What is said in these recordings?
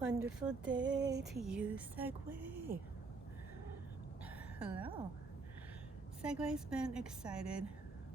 Wonderful day to you, Segue. Hello. Segway's been excited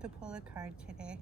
to pull a card today.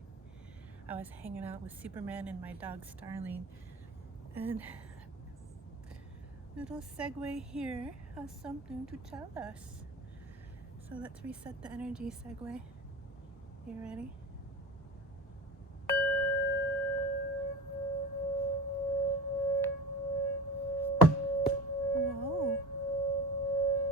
I was hanging out with Superman and my dog Starling, and little Segway here has something to tell us. So let's reset the energy, Segway. You ready? Whoa.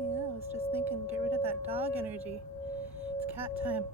Yeah, I was just thinking, get rid of that dog energy. It's cat time.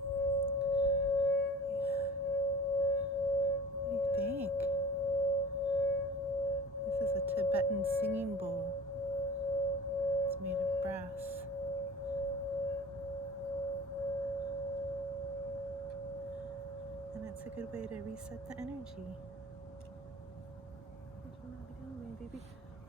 What do you think? This is a Tibetan singing bowl. It's made of brass. And it's a good way to reset the energy. What you want to be doing, baby?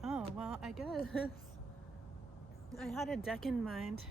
Oh, well, I guess I had a deck in mind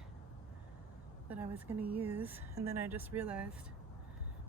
that I was going to use, and then I just realized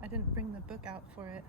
I didn't bring the book out for it,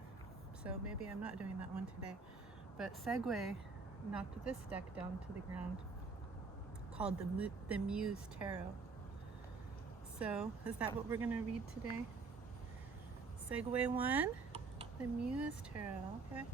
so maybe I'm not doing that one today. But Segue knocked this deck down to the ground called the Muse Tarot. So is that what we're going to read today? Segue One, the Muse Tarot. Okay.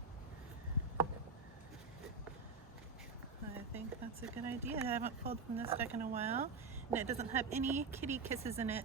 I think that's a good idea. I haven't pulled from this deck in a while, and it doesn't have any kitty kisses in it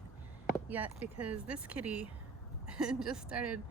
yet because this kitty just started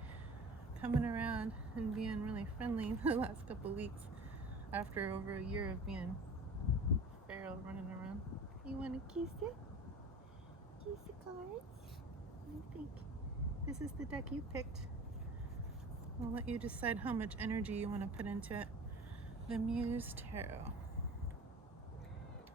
coming around and being really friendly the last couple weeks after over a year of being feral running around. You want to kiss it? Kiss the cards? What do you think? This is the deck you picked. I'll let you decide how much energy you want to put into it. The Muse Tarot.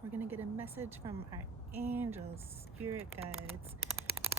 We're going to get a message from our angels, spirit guides,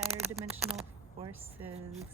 higher dimensional forces,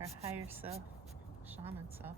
our higher self, shaman self.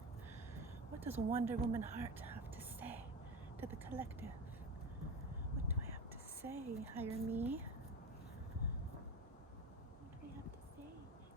What does Wonder Woman Heart have to say to the collective? What do I have to say, higher me? What do I have to say?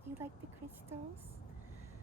Do you like the crystals?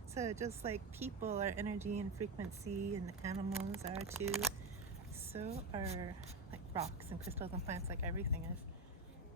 So just like people are energy and frequency, and animals are too, so are like rocks and crystals and plants, like everything is.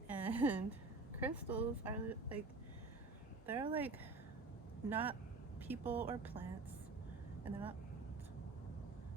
And crystals are like, they're like not people or plants, and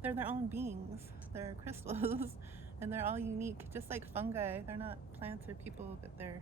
they're their own beings. They're crystals and they're all unique, just like fungi. They're not plants or people, but they're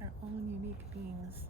their own unique beings,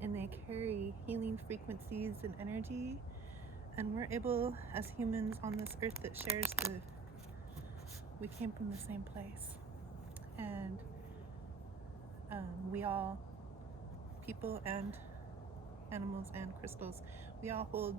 and they carry healing frequencies and energy, and we're able as humans on this earth that shares we came from the same place, and we all, people and animals and crystals, we all hold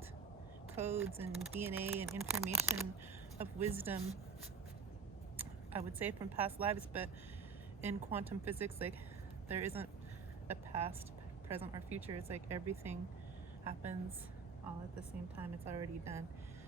codes and DNA and information of wisdom, I would say from past lives. But in quantum physics, like, there isn't a past, present, or future. It's like everything happens all at the same time. It's already done.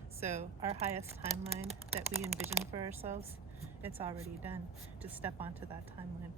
So our highest timeline that we envision for ourselves, it's already done. Just step onto that timeline.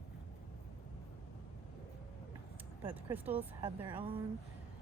But the crystals have their own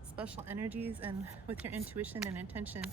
special energies, and with your intuition and intention,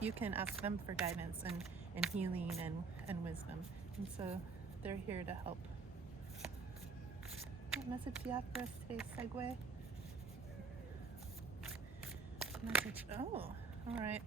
you can ask them for guidance and healing and wisdom. And so they're here to help. What message do you have for us today, Segue? Message. Oh, all right.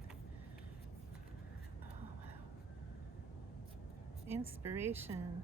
Oh, wow. Inspiration.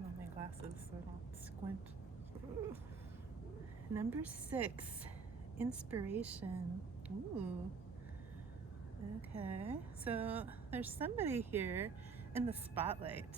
Oh, my glasses so I don't squint. Number 6, inspiration. Ooh. Okay, so there's somebody here in the spotlight,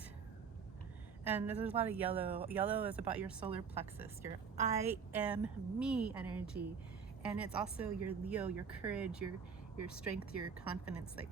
and there's a lot of yellow. Yellow is about your solar plexus, your I am me energy, and it's also your Leo, your courage, your strength, your confidence, like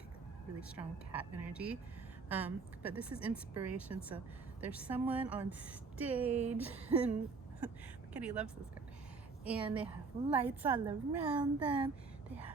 really strong cat energy. But this is inspiration, so there's someone on stage, and Kitty loves this card, and they have lights all around them.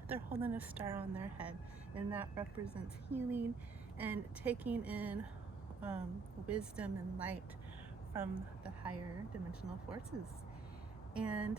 They're holding a star on their head, and that represents healing and taking in wisdom and light from the higher dimensional forces. And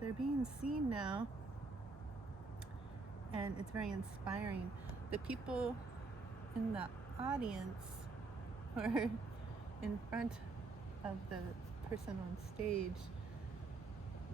they're being seen now and it's very inspiring. The people in the audience or in front of the person on stage,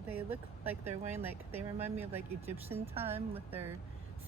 they look like they're wearing, like, they remind me of like Egyptian time with their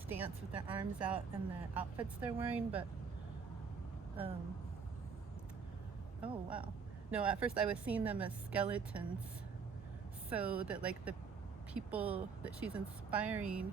stance with their arms out and the outfits they're wearing. But oh wow, no, at first I was seeing them as skeletons, so that like the people that she's inspiring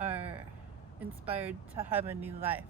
are inspired to have a new life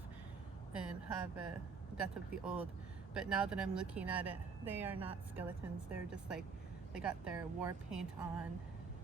and have a death of the old. But now that I'm looking at it, they are not skeletons. They're just like, they got their war paint on,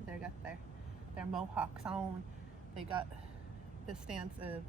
they got their mohawks on, they got the stance of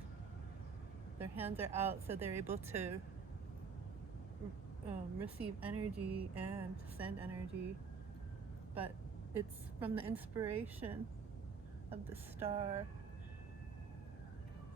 their hands are out, so they're able to receive energy and send energy. But it's from the inspiration of the star.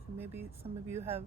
So maybe some of you have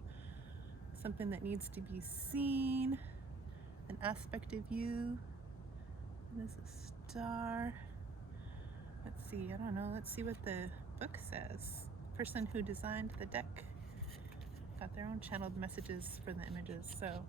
something that needs to be seen, an aspect of you. And there's a star. Let's see, I don't know, let's see what the book says. Person who designed the deck got their own channeled messages for the images. So,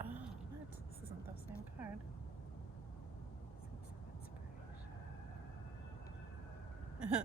oh, what? This isn't the same card.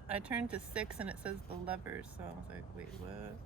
I turned to 6 and it says the Lovers, so I was like, wait, what?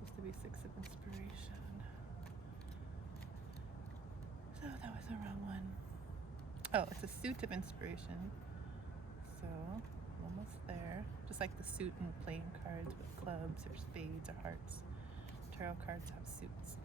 Used to be 6 of Inspiration. So that was the wrong one. Oh, it's a Suit of Inspiration. So, almost there. Just like the suit in playing cards with clubs or spades or hearts. Tarot cards have suits.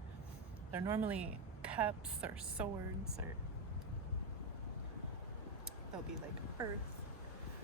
They're normally cups or swords, or they'll be like earth.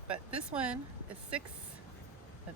But this one is 6 of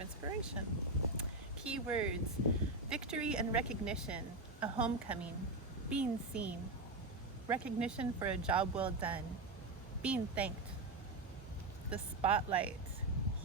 Inspiration. Keywords: victory and recognition, a homecoming, being seen, recognition for a job well done, being thanked, the spotlight,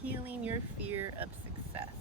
healing your fear of success.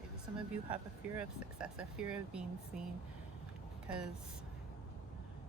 Maybe some of you have a fear of success, a fear of being seen, because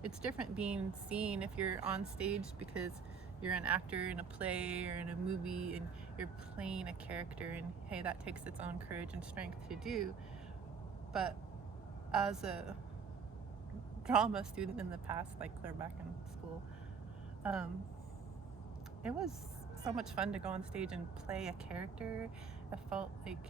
it's different being seen if you're on stage because you're an actor in a play or in a movie and you're playing a character, and hey, that takes its own courage and strength to do. But as a drama student in the past, like they're back in school, it was so much fun to go on stage and play a character. I felt like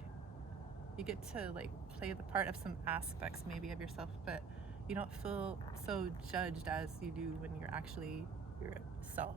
you get to like play the part of some aspects maybe of yourself, but you don't feel so judged as you do when you're actually yourself.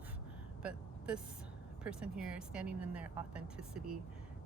But this person here is standing in their authenticity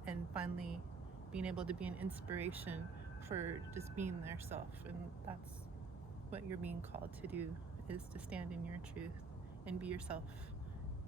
and finally being able to be an inspiration for just being their self. And that's what you're being called to do, is to stand in your truth and be yourself.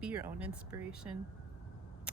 Be your own inspiration,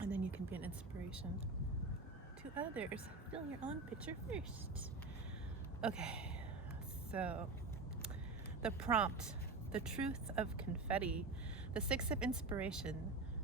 and then you can be an inspiration to others. Fill your own picture first. Okay, so the prompt, the truth of confetti. The 6 of Inspiration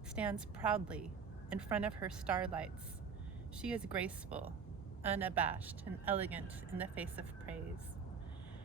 stands proudly in front of her starlights. She is graceful, unabashed, and elegant in the face of praise.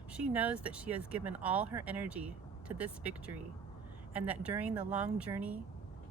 She knows that she has given all her energy to this victory, and that during the long journey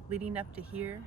leading up to here,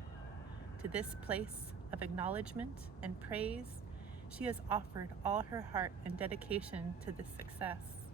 to this place of acknowledgement and praise, she has offered all her heart and dedication to this success.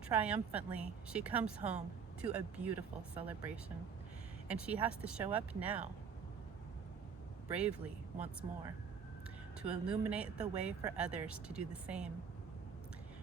Triumphantly, she comes home to a beautiful celebration, and she has to show up now, bravely once more, to illuminate the way for others to do the same.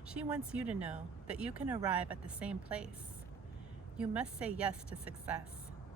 She wants you to know that you can arrive at the same place. You must say yes to success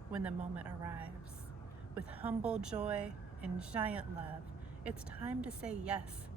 when the moment arrives. With humble joy and giant love, it's time to say yes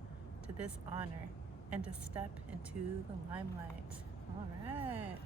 to this honor and to step into the limelight. All right.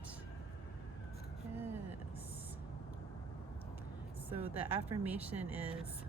Yes. So the affirmation is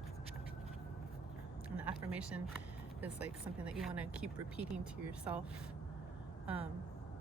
like something that you want to keep repeating to yourself,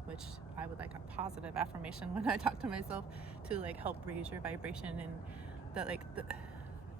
which I would like a positive affirmation when I talk to myself, to like help raise your vibration. And that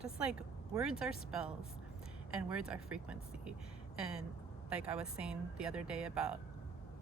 just like words are spells and words are frequency. And like I was saying the other day about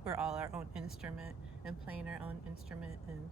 we're all our own instrument and playing our own instrument, and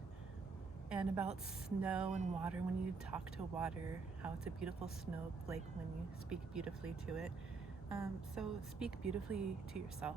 and about snow and water, when you talk to water, how it's a beautiful snowflake when you speak beautifully to it. So speak beautifully to yourself.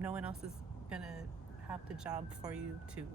No one else is gonna have the job for you to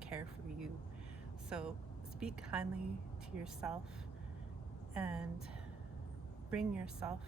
care for you. So speak kindly to yourself and bring yourself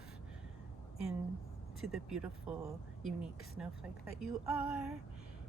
into the beautiful, unique snowflake that you are.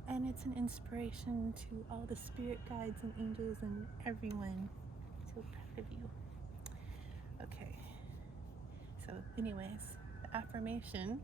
And it's an inspiration to all the spirit guides and angels and everyone. So proud of you. Okay. So anyways, the affirmation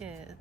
is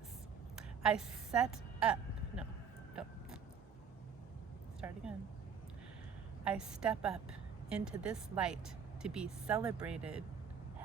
I set up, no, don't, start again. I step up into this light to be celebrated,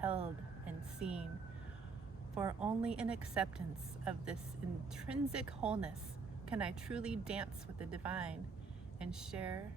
held, and seen. For only in acceptance of this intrinsic wholeness can I truly dance with the divine and share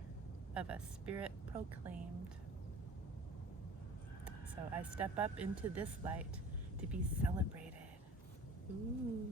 of a spirit proclaimed. So I step up into this light to be celebrated. Ooh,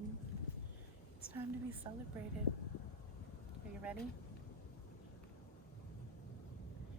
it's time to be celebrated. Are you ready?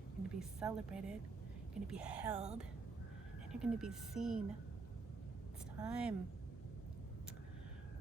You're going to be celebrated, you're going to be held, and you're going to be seen. It's time.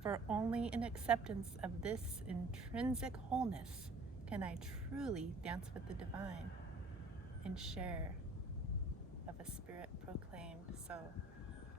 For only in acceptance of this intrinsic wholeness can I truly dance with the divine and share of a spirit proclaimed. So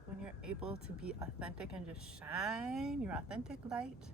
when you're able to be authentic and just shine your authentic light,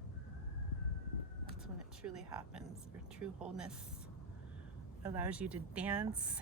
that's when it truly happens. Your true wholeness allows you to dance.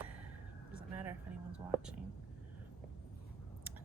Doesn't matter if anyone's watching.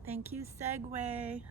Thank you, Segue,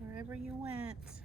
wherever you went.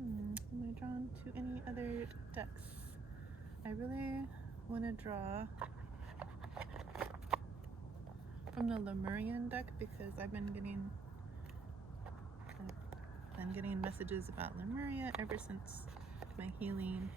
Am I drawn to any other decks? I really want to draw from the Lemurian deck because I've been getting messages about Lemuria ever since my healing,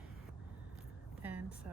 and so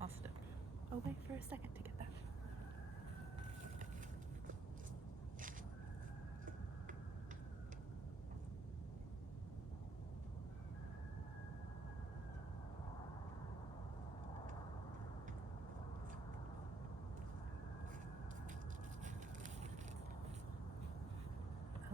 I'll step away for a second to get that.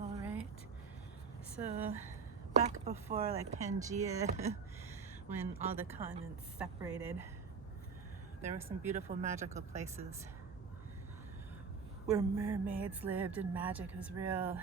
All right, so back before like Pangea, when all the continents separated, there were some beautiful magical places where mermaids lived and magic was real.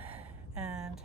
And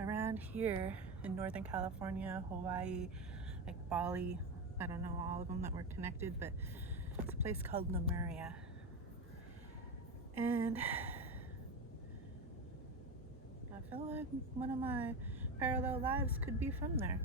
around here in Northern California, Hawaii, like Bali, I don't know all of them that were connected, but it's a place called Lemuria. And I feel like one of my parallel lives could be from there.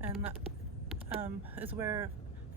And that is where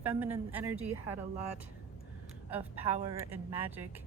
feminine energy had a lot of power and magic,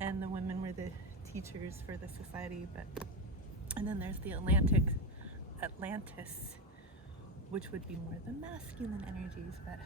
and the women were the teachers for the society. And then there's the Atlantis, which would be more the masculine energies, but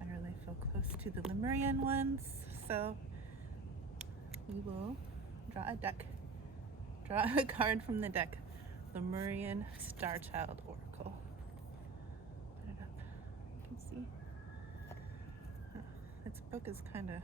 I really feel close to the Lemurian ones. So we will draw a card from the deck, Lemurian Star Child Oracle. Put it up, you can see. Its book is kind of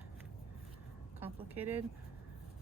complicated,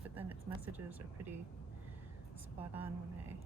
but then its messages are pretty spot on when I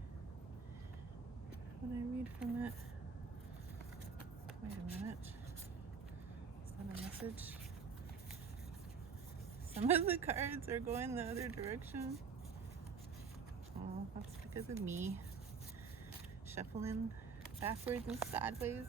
read from it. Wait a minute, is that a message? Some of the cards are going the other direction. Oh, that's because of me shuffling backwards and sideways.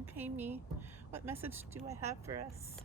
Okay, me. What message do I have for us?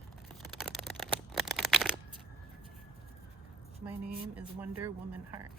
My name is Wonder Woman Heart.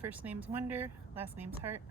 First name's Wonder, last name's Heart,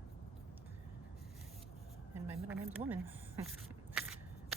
and my middle name's Woman.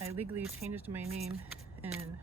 I legally changed my name in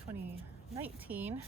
2019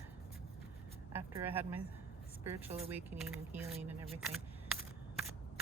after I had my spiritual awakening and healing and everything.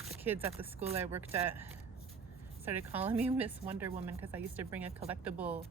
The kids at the school I worked at started calling me Miss Wonder Woman because I used to bring a collectible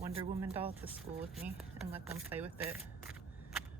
Wonder Woman doll to school with me and let them play with it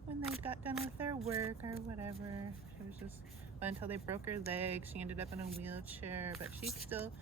when they got done with their work or whatever. It was just until they broke her leg. She ended up in a wheelchair, but she still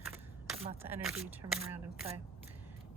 had lots of energy to run around and play,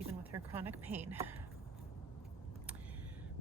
even with her chronic pain.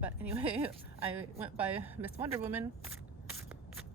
But anyway, I went by Miss Wonder Woman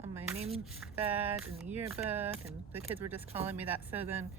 on my name badge and the yearbook, and the kids were just calling me that. So then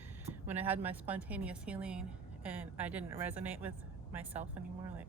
when I had my spontaneous healing and I didn't resonate with myself anymore, like,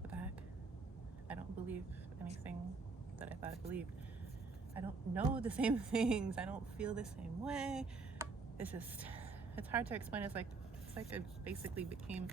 what the heck? I don't believe anything that I thought I believed. I don't know the same things. I don't feel the same way. It's hard to explain. It's like I basically became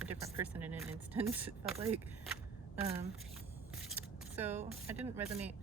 a different person in an instant. It felt like, so I didn't resonate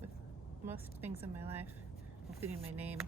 with most things in my life, including my name.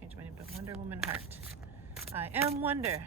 Changed my name to Wonder Woman Heart. I am wonder.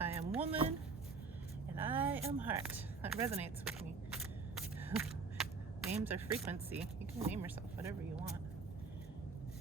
I am woman, and I am heart. That resonates with me. Names are frequency. You can name yourself whatever you want.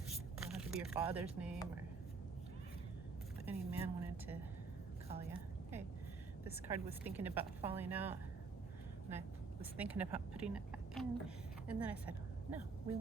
It don't have to be your father's name or what any man wanted to call you. Hey, this card was thinking about falling out, and I was thinking about putting it back in, and then I said, no, we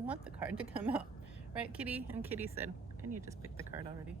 want the card to come out, right, Kitty? And Kitty said, can you just pick the card already?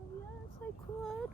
Oh, yes, I could.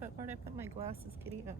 But where'd I put my glasses, Kitty? Oh.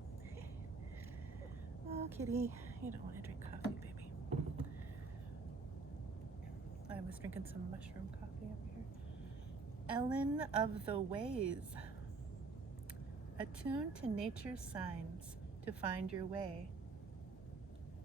Oh, Kitty, you don't want to drink coffee, baby. I was drinking some mushroom coffee over here. Ellen of the Ways. Attune to nature's signs to find your way.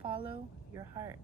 Follow your heart.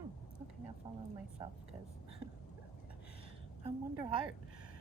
Okay, I'll follow myself because I'm Wonder Heart.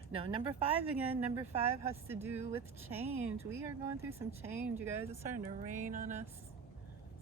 No, number 5 again. Number 5 has to do with change. We are going through some change, you guys. It's starting to rain on us.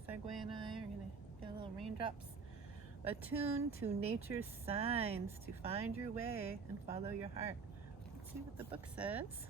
Segue and I are gonna get little raindrops. Attune to nature's signs to find your way and follow your heart. Let's see what the book says.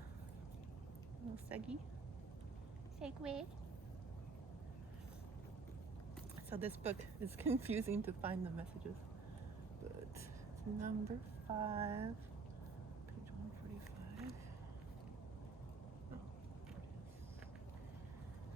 Little Segue. Segue. So this book is confusing to find the messages. But number 5, page 145. Oh,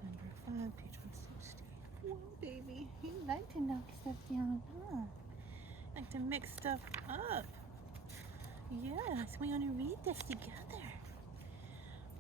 number 5, page 160. Whoa, baby, you like to knock stuff down, huh? Like to mix stuff up. Yes, we want to read this together.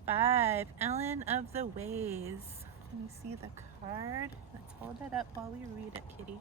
5, Ellen of the Ways. Can you see the card? Let's hold it up while we read it, Kitty.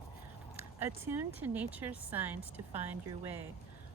Attune to nature's signs to find your way.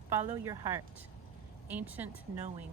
Follow your heart. Ancient knowing.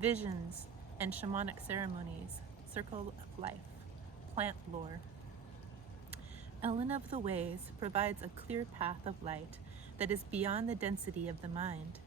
Visions and shamanic ceremonies. Circle of life. Plant lore. Ellen of the Ways provides a clear path of light that is beyond the density of the mind.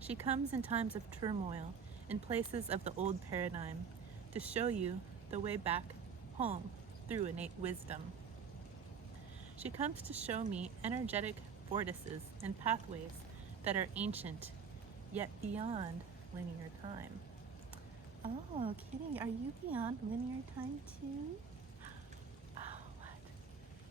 She comes in times of turmoil, in places of the old paradigm, to show you the way back home through innate wisdom. She comes to show me energetic vortices and pathways that are ancient, yet beyond linear time. Oh, Kitty, are you beyond linear time too? Oh, what?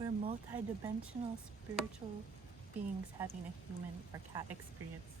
We're multi-dimensional spiritual beings having a human or cat experience.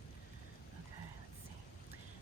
Okay, let's see.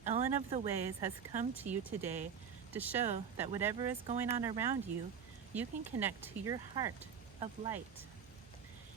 Ellen of the Ways has come to you today to show that whatever is going on around you, you can connect to your heart of light.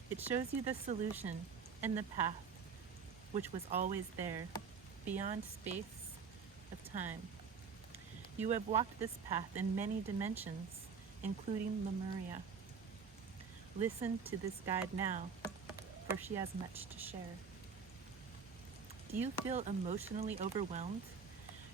It shows you the solution and the path, which was always there, beyond space of time. You have walked this path in many dimensions, including Lemuria. Listen to this guide now, for she has much to share. Do you feel emotionally overwhelmed?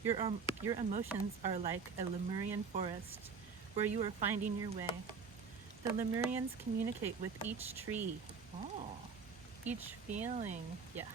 Your emotions are like a Lemurian forest where you are finding your way. The Lemurians communicate with each tree. Oh, each feeling, yes,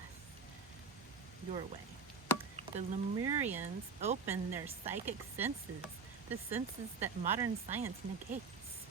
your way. The Lemurians open their psychic senses, the senses that modern science negates.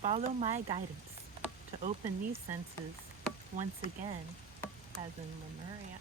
Follow my guidance to open these senses once again, as in Lemuria.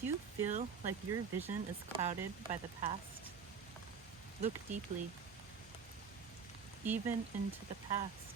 Do you feel like your vision is clouded by the past? Look deeply, even into the past,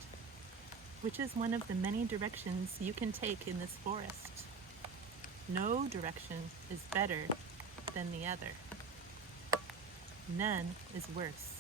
which is one of the many directions you can take in this forest. No direction is better than the other. None is worse.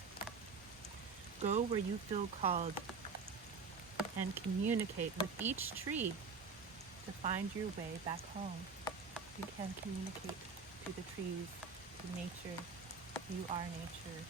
Go where you feel called and communicate with each tree to find your way back home. You can communicate to the trees, to nature. You are nature.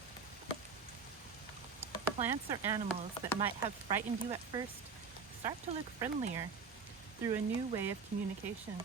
Plants or animals that might have frightened you at first start to look friendlier through a new way of communication.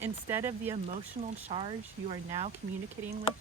Instead of the emotional charge you are now communicating with,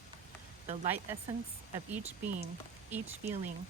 the light essence of each being, each feeling,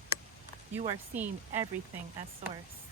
you are seeing everything as source.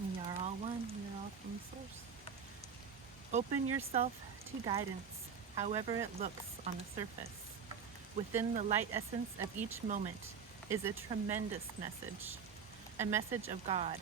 We are all one, we are all from source. Open yourself to guidance, however it looks on the surface. Within the light essence of each moment is a tremendous message, a message of God.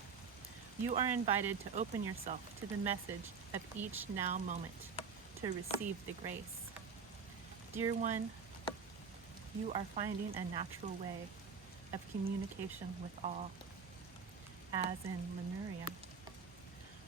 You are invited to open yourself to the message of each now moment, to receive the grace. Dear one, you are finding a natural way of communication with all, as in Lemurian.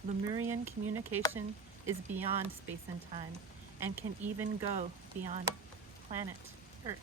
Lemurian communication is beyond space and time, and can even go beyond planet Earth.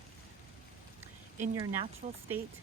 In your natural state,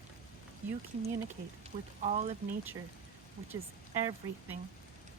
you communicate with all of nature, which is everything,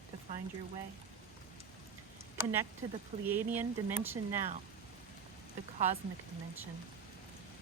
to find your way. Connect to the Pleiadian dimension now, the cosmic dimension.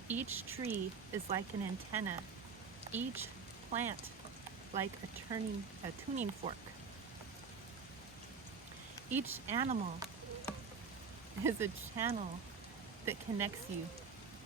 Each tree is like an antenna, each plant like a tuning fork. Each animal is a channel that connects you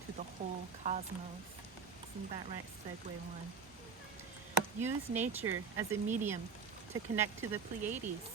to the whole cosmos. Isn't that right, Segue One? Use nature as a medium to connect to the Pleiades.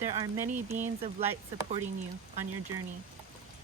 There are many beings of light supporting you on your journey.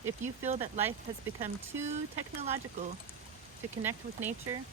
If you feel that life has become too technological to connect with nature,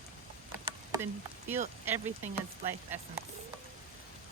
then feel everything as life essence.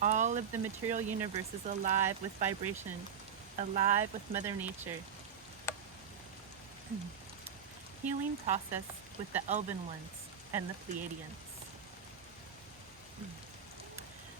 All of the material universe is alive with vibration, alive with Mother Nature. Healing process with the Elven ones and the Pleiadians.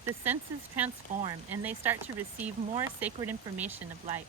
The senses transform and they start to receive more sacred information of light.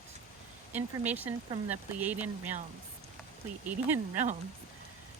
Information from the Pleiadian realms.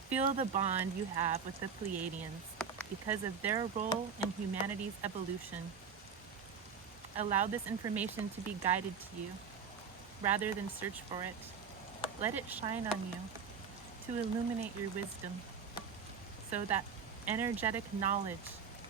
Feel the bond you have with the Pleiadians because of their role in humanity's evolution. Allow this information to be guided to you, rather than search for it. Let it shine on you to illuminate your wisdom, so that energetic knowledge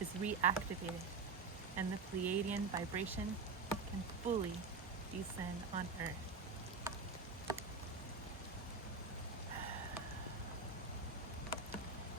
is reactivated and the Pleiadian vibration can fully descend on Earth.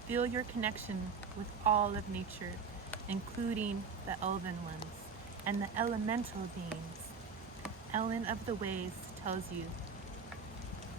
Feel your connection with all of nature, including the Elven ones and the elemental beings. Ellen of the Ways tells you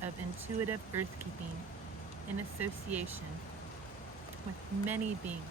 of intuitive earthkeeping in association with many beings,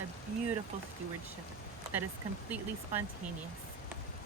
a beautiful stewardship that is completely spontaneous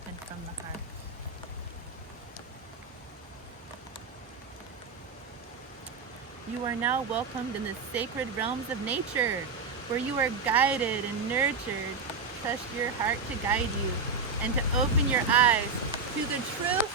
and from the heart. You are now welcomed in the sacred realms of nature, where you are guided and nurtured. Trust your heart to guide you and to open your eyes to the truth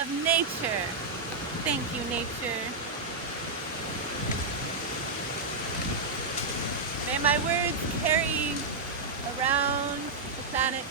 of nature. Thank you, nature. May my words carry around the planet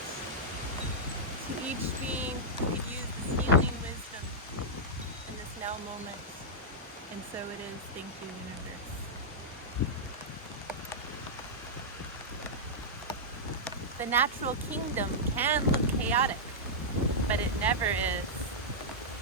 to each being who could use this healing wisdom in this now moment. And so it is. Thank you, universe. The natural kingdom can look chaotic, but it never is.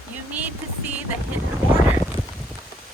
You need to see the hidden order,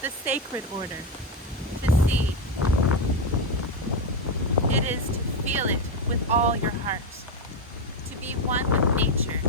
the sacred order, to see. It is to feel it with all your heart, to be one with nature,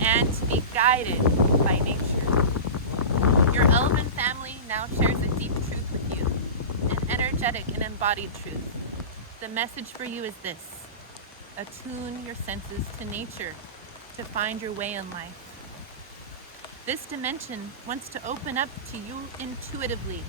and to be guided by nature. Your elven family now shares a deep truth with you, an energetic and embodied truth. The message for you is this: attune your senses to nature to find your way in life. This dimension wants to open up to you intuitively.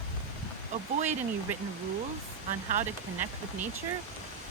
Avoid any written rules on how to connect with nature,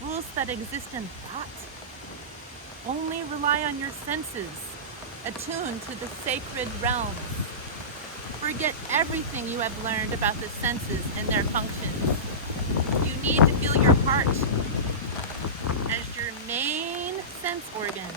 rules that exist in thought. Only rely on your senses, attune to the sacred realms. Forget everything you have learned about the senses and their functions. You need to feel your heart as your main sense organ.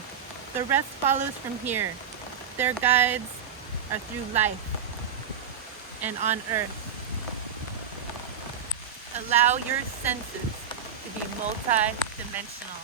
The rest follows from here. Their guides are through life and on earth. Allow your senses to be multi-dimensional.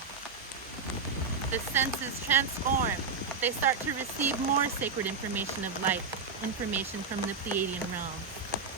The senses transform. They start to receive more sacred information of life, information from the Pleiadian realms.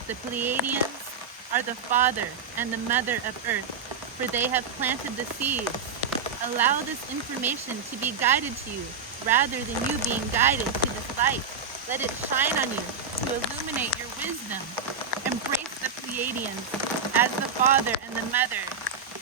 The Pleiadians are the father and the mother of Earth, for they have planted the seeds. Allow this information to be guided to you, rather than you being guided to this light. Let it shine on you to illuminate your wisdom. Embrace the Pleiadians as the father and the mother.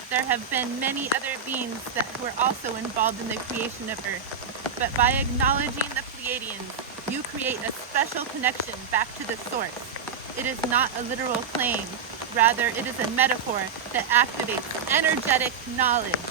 There have been many other beings that were also involved in the creation of Earth, but by acknowledging the Pleiadians, you create a special connection back to the source. It is not a literal claim, rather it is a metaphor that activates energetic knowledge.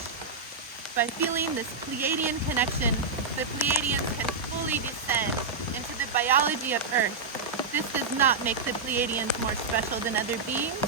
By feeling this Pleiadian connection, the Pleiadians can fully descend into the biology of Earth. This does not make the Pleiadians more special than other beings.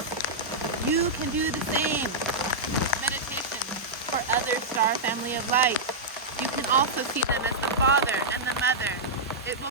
You can do the same. Meditation for other star family of light. You can also see them as the father and the mother.